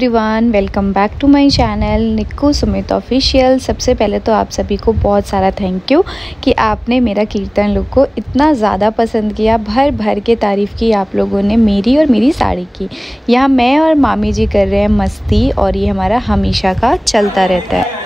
Everyone, welcome back to my channel Nikku Sumit official. सबसे पहले तो आप सभी को बहुत सारा थैंक यू कि आपने मेरा कीर्तन लुक को इतना ज़्यादा पसंद किया। भर भर के तारीफ़ की आप लोगों ने मेरी और मेरी साड़ी की। यहाँ मैं और मामी जी कर रहे हैं मस्ती और ये हमारा हमेशा का चलता रहता है।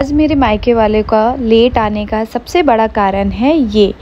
आज मेरे मायके वाले का लेट आने का सबसे बड़ा कारण है ये,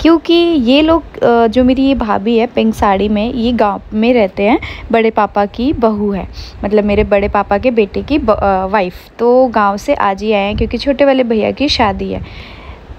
क्योंकि ये लोग जो मेरी ये भाभी है पिंक साड़ी में, ये गांव में रहते हैं। बड़े पापा की बहू है, मतलब मेरे बड़े पापा के बेटे की वाइफ। तो गांव से आज ही आए हैं क्योंकि छोटे वाले भैया की शादी है।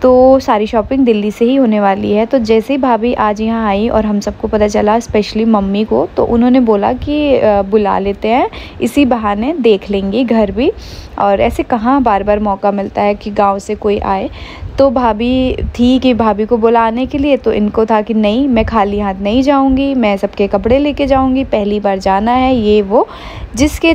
तो सारी शॉपिंग दिल्ली से ही होने वाली है। तो जैसे ही भाभी आज यहाँ आई और हम सबको पता चला, स्पेशली मम्मी को, तो उन्होंने बोला कि बुला लेते हैं, इसी बहाने देख लेंगे घर भी। और ऐसे कहाँ बार बार मौका मिलता है कि गांव से कोई आए। तो भाभी थी कि भाभी को बुलाने के लिए, तो इनको था कि नहीं, मैं खाली हाथ नहीं जाऊंगी, मैं सबके कपड़े लेके जाऊंगी, पहली बार जाना है ये वो। जिसके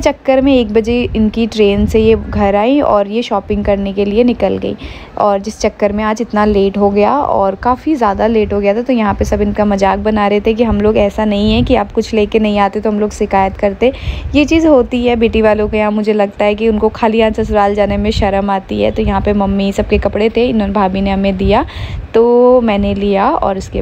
चक्कर में 1 बजे इनकी ट्रेन से ये घर आई और ये शॉपिंग करने के लिए निकल गई। और जिस चक्कर में आज इतना लेट हो गया और काफ़ी ज़्यादा लेट हो गया था। तो यहाँ पे सब इनका मजाक बना रहे थे कि हम लोग ऐसा नहीं है कि आप कुछ लेके नहीं आते तो हम लोग शिकायत करते। ये चीज़ होती है बेटी वालों के यहाँ। मुझे लगता है कि उनको खाली हाथ ससुराल जाने में शर्म आती है। तो यहाँ पे मम्मी सबके कपड़े थे, इन्होंने भाभी ने हमें दिया, तो मैंने लिया और उसके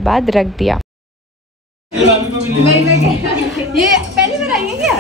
बाद रख दिया। ये पहली बार आई है क्या?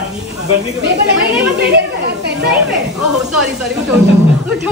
उठो।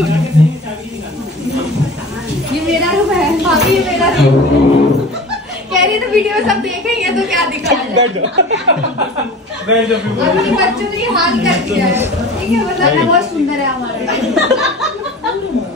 ये मेरा रूम है भाभी, ये मेरा रूम। कह रही है तो वीडियो में सब देखेंगे तो क्या दिखाया। बच्चों ने हाथ कर दिया है, ठीक है, मतलब बहुत सुंदर है हमारे।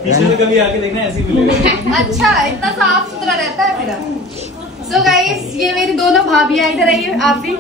पीछे से कभी आके देखना, ऐसे ही मिलेगा। अच्छा, इतना साफ सुथरा रहता है मेरा। सो गाइस, ये मेरी दोनों भाभियां इधर आई है। आप भी,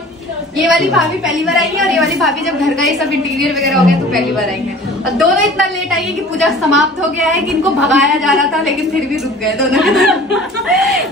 ये वाली भाभी पहली बार आई है और ये वाली भाभी जब घर का ये सब इंटीरियर वगैरह हो गया तो पहली बार आई है। और दोनों इतना लेट आई है कि पूजा समाप्त हो गया है कि इनको भगाया जा रहा था, लेकिन फिर भी रुक गए दोनों।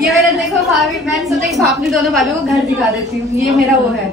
ये मेरा देखो भाभी, मैंने सोचा अपनी दोनों भाभी को घर दिखा देती हूँ। ये मेरा वो है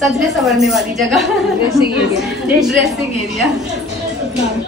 सजने संवरने वाली जगह, ड्रेसिंग एरिया।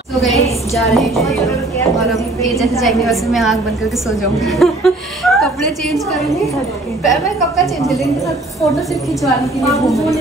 तो गाइस जा रहे हैं और अब ये जैसे जाएंगे वैसे मैं आँख बंद करके सो जाऊंगी। कपड़े चेंज करूंगी। मैं कब का चेंज कर लेंगे, फोटो सिर्फ खिंचवाने के लिए घूमूंगी।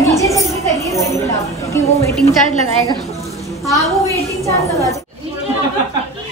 नीचे चल के करिए क्योंकि वो वेटिंग चार्ज लगाएगा। हाँ, वो वेटिंग चार्ज लगा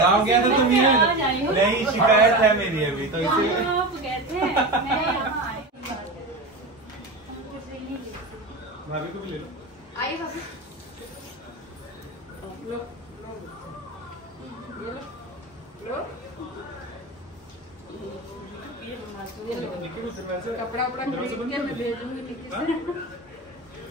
गाँव गया था तुम? नहीं, शिकायत है मेरी अभी तो, इसीलिए भाभी को भी ले लो। आई भाभी,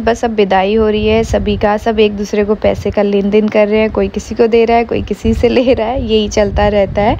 बस अब विदाई हो रही है सभी का। सब एक दूसरे को पैसे का लेन देन कर रहे हैं, कोई किसी को दे रहा है, कोई किसी से ले रहा है, यही चलता रहता है।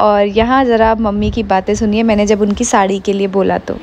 और यहाँ ज़रा आप मम्मी की बातें सुनिए। मैंने जब उनकी साड़ी के लिए बोला तो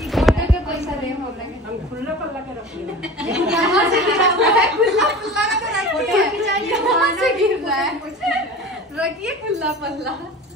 रखिए खुला पल्ला।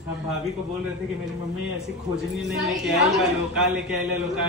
हम भाभी को बोल रहे थे कि मेरी मम्मी ऐसी खोजनी नहीं लेके आई, मैं लोका लेके आई, लोका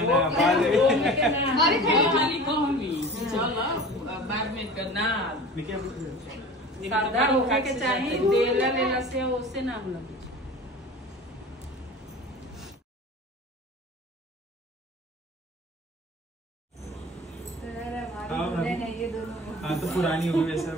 हाँ तो पुरानी हो गई वैसे।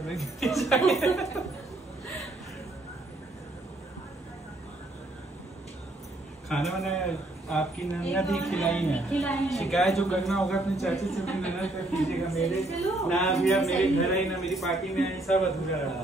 खाना बनाया आपकी ननद ही खिलाई है। शिकायत जो करना होगा अपने चाची से अपनी ननद कर कीजिएगा। मेरे ना अभी आप मेरे घर आई ना मेरी पार्टी में आई, सब अधूरा रहा।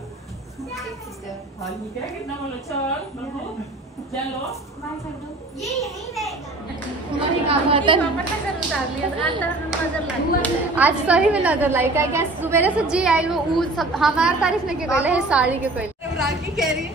आज सही में नजर लाई क्या सुबह से जी आई वो सब हमारी तारीफ नहीं के है साड़ी के पहले। राखी कह रही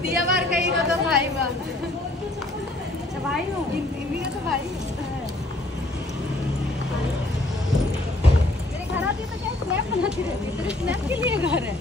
दिया बार कहीं का तो भाई बात भाई हूँ, तो भाई मेरे घर आती है तो क्या स्नैप बनाती रहती है, तेरे स्नैप के लिए घर है।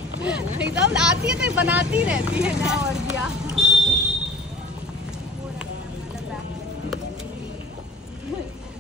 एकदम आती है तो बनाती रहती है ना। और क्या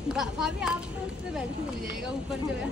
भाभी, आपको उससे बैठ के मिल जाएगा ऊपर जो है।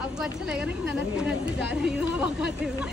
आपको अच्छा लगेगा ना कि ननद के घर से जा रही हूँ हवा खाते हुए,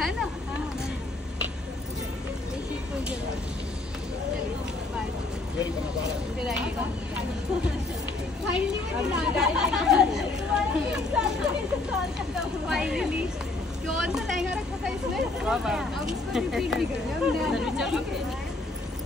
है ना? फिर आइएगा। फाइनली कौन सा लहंगा रखा था इसमें, अब उसको रिपीट भी कर दिया।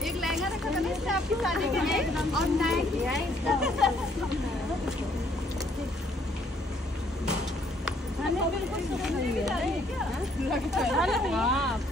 एक लहंगा रखा था ना इससे आपकी शादी के लिए, और नया किया है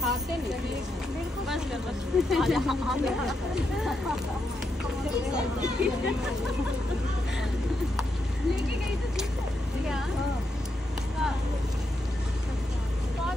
खाते नहीं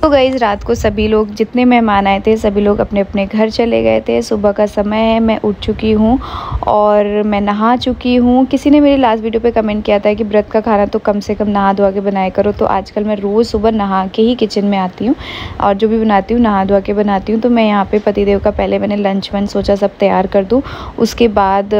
तो गाइज़ रात को सभी लोग जितने मेहमान आए थे सभी लोग अपने अपने घर चले गए थे। सुबह का समय है, मैं उठ चुकी हूँ और मैं नहा चुकी हूँ। किसी ने मेरी लास्ट वीडियो पे कमेंट किया था कि व्रत का खाना तो कम से कम नहा धोआ के बनाया करो, तो आजकल मैं रोज़ सुबह नहा के ही किचन में आती हूँ और जो भी बनाती हूँ नहा धोआ के बनाती हूँ। तो मैं यहाँ पर पतिदेव का पहले मैंने लंच वंच सोचा सब तैयार कर दूँ, उसके बाद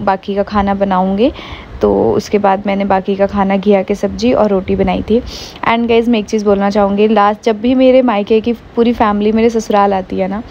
बाकी का खाना बनाऊँगी। तो उसके बाद मैंने बाकी का खाना घिया के सब्ज़ी और रोटी बनाई थी। एंड गाइज़ मैं एक चीज़ बोलना चाहूँगी, लास्ट जब भी मेरे मायके की पूरी फैमिली मेरे ससुराल आती है ना,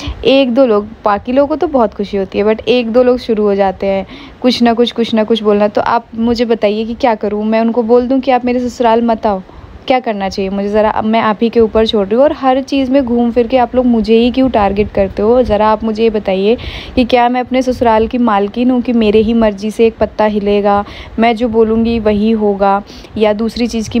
एक दो लोग, बाकी लोगों को तो बहुत खुशी होती है, बट एक दो लोग शुरू हो जाते हैं कुछ ना कुछ बोलना। तो आप मुझे बताइए कि क्या करूँ? मैं उनको बोल दूँ कि आप मेरे ससुराल मत आओ? क्या करना चाहिए मुझे? ज़रा अब मैं आप ही के ऊपर छोड़ रही हूँ और हर चीज़ में घूम फिर के आप लोग मुझे ही क्यों टारगेट करते हो? ज़रा आप मुझे ये बताइए कि क्या मैं अपने ससुराल की मालकिन हूँ कि मेरे ही मर्ज़ी से एक पत्ता हिलेगा, मैं जो बोलूँगी वही होगा? या दूसरी चीज़ कि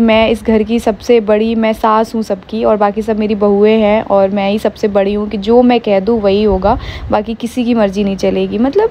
मैं इस घर की सबसे बड़ी, मैं सास हूँ सबकी और बाकी सब मेरी बहुएँ हैं और मैं ही सबसे बड़ी हूँ कि जो मैं कह दूँ वही होगा, बाकी किसी की मर्ज़ी नहीं चलेगी? मतलब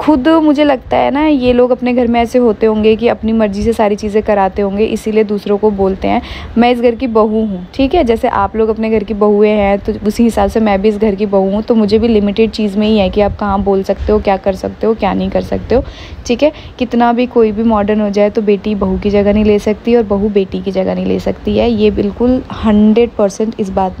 खुद मुझे लगता है ना ये लोग अपने घर में ऐसे होते होंगे कि अपनी मर्ज़ी से सारी चीज़ें कराते होंगे, इसीलिए दूसरों को बोलते हैं। मैं इस घर की बहू हूँ, ठीक है? जैसे आप लोग अपने घर की बहुएँ हैं तो उसी हिसाब से मैं भी इस घर की बहू हूँ, तो मुझे भी लिमिटेड चीज़ में ही है कि आप कहाँ बोल सकते हो, क्या कर सकते हो, क्या नहीं कर सकते हो, ठीक है? कितना भी कोई भी मॉडर्न हो जाए तो बेटी बहू की जगह नहीं ले सकती और बहू बेटी की जगह नहीं ले सकती है। ये बिल्कुल 100% इस बात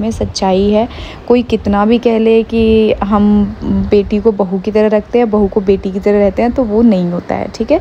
में सच्चाई है। कोई कितना भी कह ले कि हम बेटी को बहू की तरह रखते हैं, बहू को बेटी की तरह रहते हैं, तो वो नहीं होता है, ठीक है?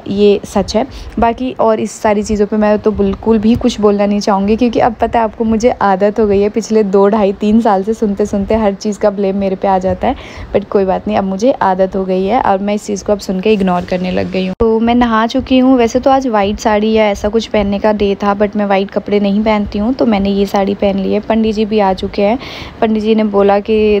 ये सच है। बाकी और इस सारी चीज़ों पे मैं तो बिल्कुल भी कुछ बोलना नहीं चाहूँगी, क्योंकि अब पता है आपको मुझे आदत हो गई है, पिछले 2 ढाई 3 साल से सुनते सुनते हर चीज़ का ब्लेम मेरे पे आ जाता है। बट कोई बात नहीं, अब मुझे आदत हो गई है और मैं इस चीज़ को अब सुन के इग्नोर करने लग गई हूँ। तो मैं नहा चुकी हूँ। वैसे तो आज वाइट साड़ी या ऐसा कुछ पहनने का डे था, बट मैं वाइट कपड़े नहीं पहनती हूँ, तो मैंने ये साड़ी पहन ली है। पंडित जी भी आ चुके हैं। पंडित जी ने बोला कि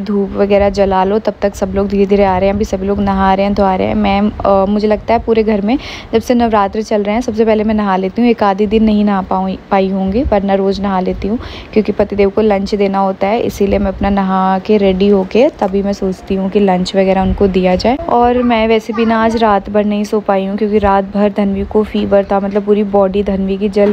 धूप वगैरह जला लो, तब तक सब लोग धीरे धीरे आ रहे हैं। अभी सभी लोग नहा रहे हैं, धो रहे हैं। मैं मुझे लगता है पूरे घर में जब से नवरात्र चल रहे हैं सबसे पहले मैं नहा लेती हूँ। एक आधी दिन नहीं नहा पाई होंगी, वरना रोज़ नहा लेती हूँ, क्योंकि पतिदेव को लंच देना होता है, इसीलिए मैं अपना नहा के रेडी होके तभी मैं सोचती हूँ कि लंच वगैरह उनको दिया जाए। और मैं वैसे भी ना आज रात भर नहीं सो पाई हूँ, क्योंकि रात भर धन्वी को फीवर था, मतलब पूरी बॉडी धन्वी की जल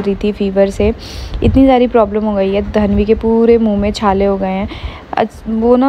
रही थी फीवर से। इतनी सारी प्रॉब्लम हो गई है, धन्वी के पूरे मुँह में छाले हो गए हैं। वो ना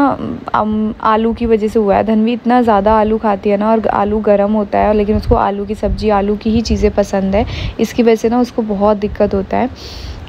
आलू की वजह से हुआ है। धन्वी इतना ज़्यादा आलू खाती है ना, और आलू गर्म होता है, लेकिन उसको आलू की सब्ज़ी, आलू की ही चीज़ें पसंद है, इसकी वजह से ना उसको बहुत दिक्कत होता है।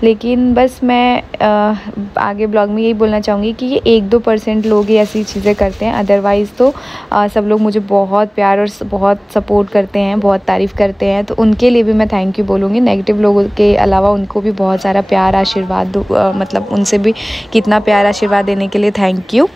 लेकिन बस मैं आगे ब्लॉग में यही बोलना चाहूँगी कि ये 1-2% लोग ही ऐसी चीज़ें करते हैं, अदरवाइज़ तो सब लोग मुझे बहुत प्यार और बहुत सपोर्ट करते हैं, बहुत तारीफ़ करते हैं, तो उनके लिए भी मैं थैंक यू बोलूँगी। नेगेटिव लोगों के अलावा उनको भी बहुत सारा प्यार आशीर्वाद दो, मतलब उनसे भी कितना प्यार आशीर्वाद देने के लिए थैंक यू।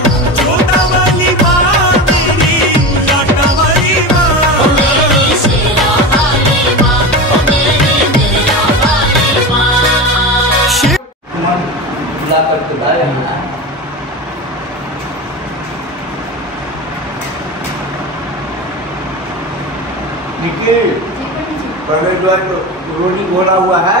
पहले जो है तो रोली घोला हुआ है,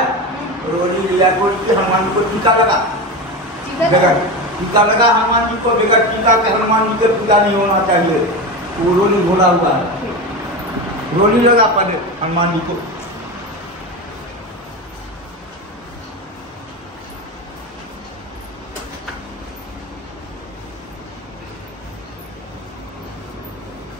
रोली लिया के हनुमान को टीका लगा, बगैर टीका लगा हनुमान जी को, बगैर टीका के हनुमान जी के पूजा नहीं होना चाहिए। वो रोली घोला हुआ है, रोली लगा पहले हनुमान जी को।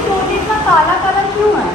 रोटी का काला काला क्यों है?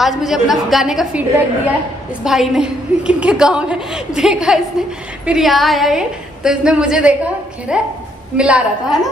आज मुझे अपना गाने का फीडबैक दिया है इस भाई ने, किनके गांव में देखा इसने, फिर यहाँ आया ये तो इसने मुझे देखा, कह रहा है मिला रहा था है ना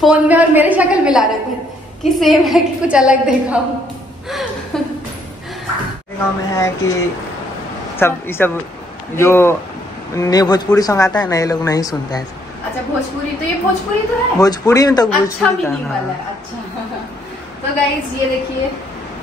फोन में, और मेरी शक्ल मिला रहे थे कि सेम है कि कुछ अलग देखा हूँ। गाँव में है कि ये सब जो न्यू भोजपुरी सॉन्ग आता है ना, ये लोग नहीं सुनते हैं। अच्छा भोजपुरी, तो ये भोजपुरी तो है, भोजपुरी में तो अच्छा मीनिंग वाला है। अच्छा तो गाइस ये देखिए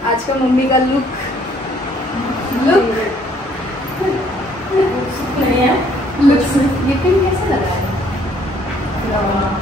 आज का मम्मी का लुक नहीं है, ये पिन कैसा लगा है,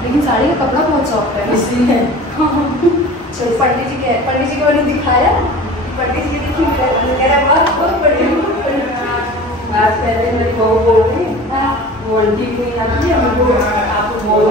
लेकिन साड़ी का कपड़ा बहुत सॉफ्ट है इसलिए। चलो पंडित जी के मैंने दिखाया, पंडित जी के देखिए बहुत बढ़िया। आज पहले मेरी बहू बोल रही वो आंटी नहीं आती है, आपको बोल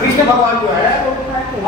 कृष्ण भगवान जो है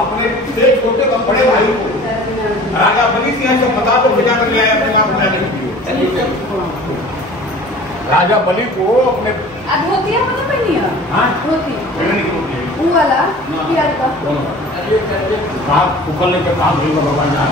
अपने छोटे बड़े भाई को राजा बलि सिंह से पता तो भेजा कर लिया अपने आप बनाने के लिए। राजा बलि को अपने धोती है मतलब पहनी है, हां धोती है वो वाला क्या था आप उखलने के काम भी भगवान जान।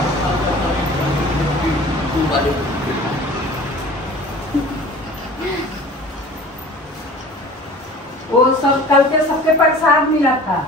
वो सब कल के सबके प्रसाद मिला था,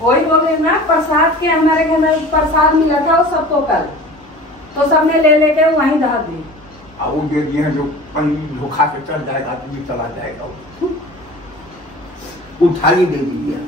वही बोले ना प्रसाद के हमारे घर में प्रसाद मिला था, वो सब तो कल तो सबने ले लेके वहीं धर दी। वो दे दिए हैं जो पंडित धोखा से चल जाएगा तो भी चला जाएगा, वो थाली दे दीजिए,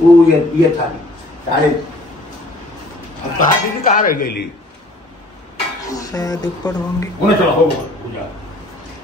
वो ये थाली सारे दीदी कहाँ रह गई, शायद ऊपर होंगे। उन्हें चलो हो पूजा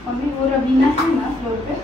मम्मी वो रवीना है ना फ्लोर पे,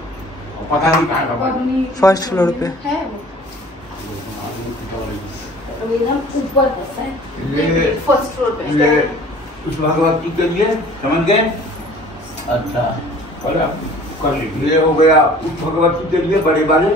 पता नहीं कहाँ फर्स्ट फ्लोर पे है वो ऊपर फर्स्ट फ्लोर पे उस भगवती के लिए समझ गए। अच्छा कर लीजिए, ये हो गया उस भगवती के लिए बड़े वाले।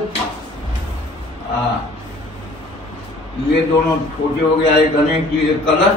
ये दोनों छोटे हो गया, एक गणेश जी एक कलश,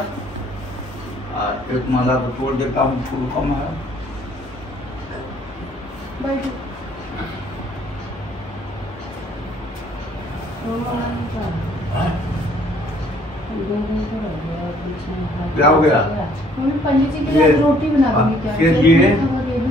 एक माला को छोड़ देता हूँ, फूल कम है। क्या हो गया? पंडित जी के लिए रोटी बना दूंगी क्या?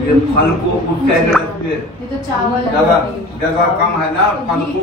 ये फल को उस साइड रखिए, ये तो चावल जगह कम है ना, फल को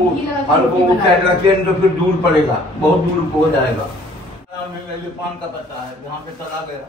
उस साइड रखिए तो फिर दूर पड़ेगा, बहुत दूर हो जाएगा। ये पान का पत्ता है, वहाँ पे चला गया।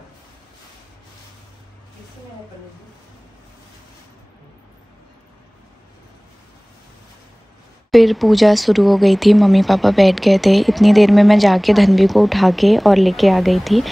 फिर पूजा शुरू हो गई थी, मम्मी पापा बैठ गए थे। इतनी देर में मैं जाके धन्वी को उठा के और लेके आ गई थी।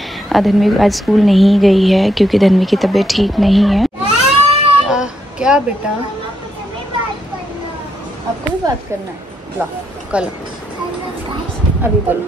धन्वी आज स्कूल नहीं गई है क्योंकि धन्वी की तबीयत ठीक नहीं है। क्या बेटा आपको भी बात करना है? ला कल अभी बोलो।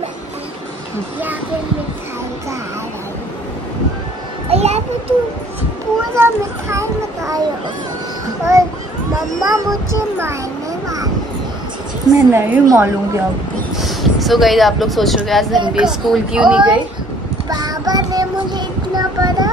पूरा मिठाई और मम्मा मुझे मारने वाली, मैं नहीं मालूंगी आपको। सो गाइस आप लोग सोच रहे हो आज धन्वी स्कूल क्यों नहीं गई? बाबा ने मुझे इतना बड़ा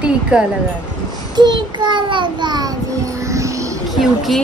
टीका लगा दिया क्योंकि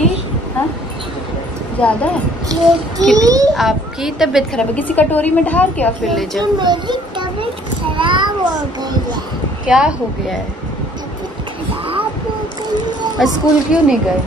ज्यादा है, क्योंकि आपकी तबीयत खराब है। किसी कटोरी में ढार के फिर ले जाओ। मेरी तबीयत खराब हो गई है। क्या हो गया है? तबीयत खराब हो गई है। और स्कूल क्यों नहीं गए?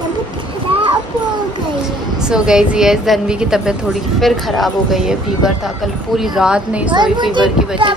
तबीयत खराब हो गई है। सो गाइस ये धन्वी की तबीयत थोड़ी फिर खराब हो गई है। फीवर था, कल पूरी रात नहीं सोई फीवर की वजह से।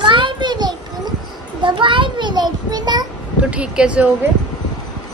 दवाई भी नहीं ना, तो ठीक कैसे हो गए?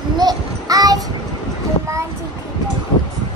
मैं आज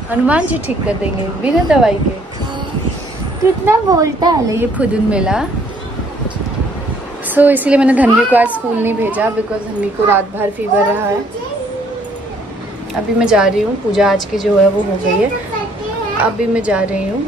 हनुमान जी ठीक कर देंगे बिना दवाई के। तो इतना बोलता है ये फुदुन मेला। सो इसलिए मैंने धन्वी को आज स्कूल नहीं भेजा, बिकॉज धन्वी को रात भर फीवर रहा है। अभी मैं जा रही हूँ, पूजा आज की जो है वो हो गई है। अभी मैं जा रही हूँ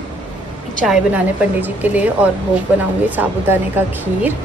चाय बनाने पंडित जी के लिए और भोग बनाऊंगी साबूदाने का खीर।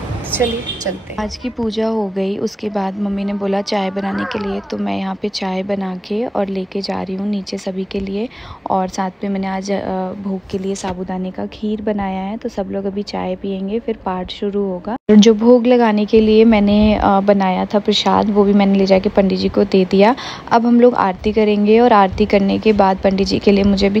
चलिए चलते हैं। आज की पूजा हो गई, उसके बाद मम्मी ने बोला चाय बनाने के लिए, तो मैं यहाँ पे चाय बना के और लेके जा रही हूँ नीचे सभी के लिए। और साथ में मैंने आज भोग के लिए साबूदाने का खीर बनाया है, तो सब लोग अभी चाय पियेंगे, फिर पाठ शुरू होगा। जो भोग लगाने के लिए मैंने बनाया था प्रसाद, वो भी मैंने ले जाके पंडित जी को दे दिया। अब हम लोग आरती करेंगे और आरती करने के बाद पंडित जी के लिए मुझे भी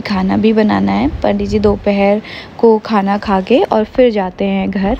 खाना भी बनाना है। पंडित जी दोपहर को खाना खा के और फिर जाते हैं घर।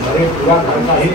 अरे पूरा घर का ही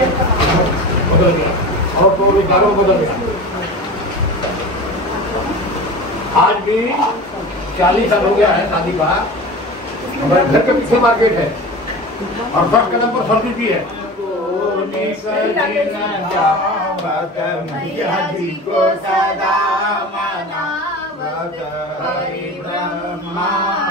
बदल गया और तो विचारों बदल गया। आज भी 40 साल हो गया है शादी का। हमारे घर के पीछे मार्केट है और फर्स्ट कदम पर सर्दी भी है।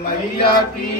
मैया की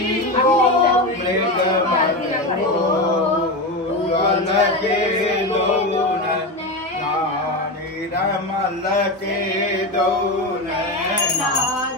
रमल के दौन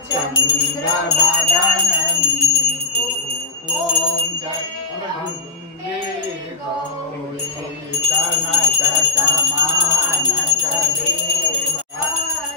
चंद्र बदन ओम जय गौरी कनक समान करे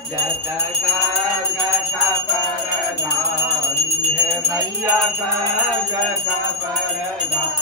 जत का परदाई है मैया का परदाई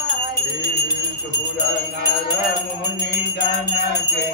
सुर नर मुनि जन के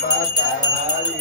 बतारी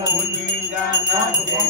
मुनि जन के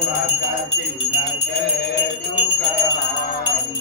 बताती न के दुखहारी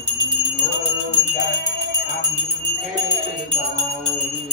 ओम जय अम्बे गौरी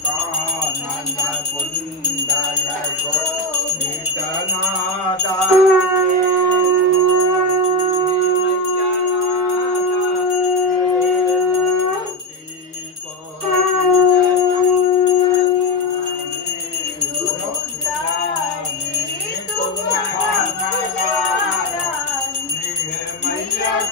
कानन कुंडल को नितनादा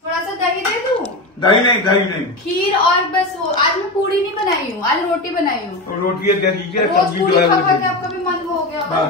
थोड़ा सा दही दे दूं? दही नहीं खीर और बस वो। आज मैं पूड़ी नहीं बनाई हूँ, आज रोटी बनाई हूँ। तो रोटी दे दीजिए, रोज सब्जी पूड़ी जो है खा वो खा दे के आपका भी मन हो गया होगा।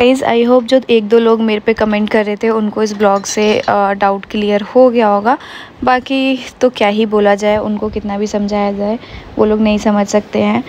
गाइज़ आई होप जो 1-2 लोग मेरे पे कमेंट कर रहे थे उनको इस ब्लॉग से डाउट क्लियर हो गया होगा। बाकी तो क्या ही बोला जाए, उनको कितना भी समझाया जाए वो लोग नहीं समझ सकते हैं।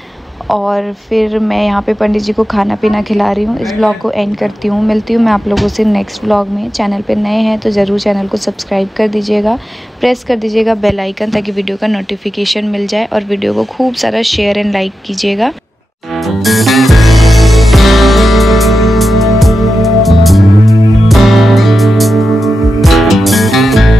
और फिर मैं यहाँ पे पंडित जी को खाना पीना खिला रही हूँ। इस ब्लॉग को एंड करती हूँ। मिलती हूँ मैं आप लोगों से नेक्स्ट ब्लॉग में। चैनल पे नए हैं तो ज़रूर चैनल को सब्सक्राइब कर दीजिएगा, प्रेस कर दीजिएगा बेल आइकन, ताकि वीडियो का नोटिफिकेशन मिल जाए। और वीडियो को खूब सारा शेयर एंड लाइक कीजिएगा।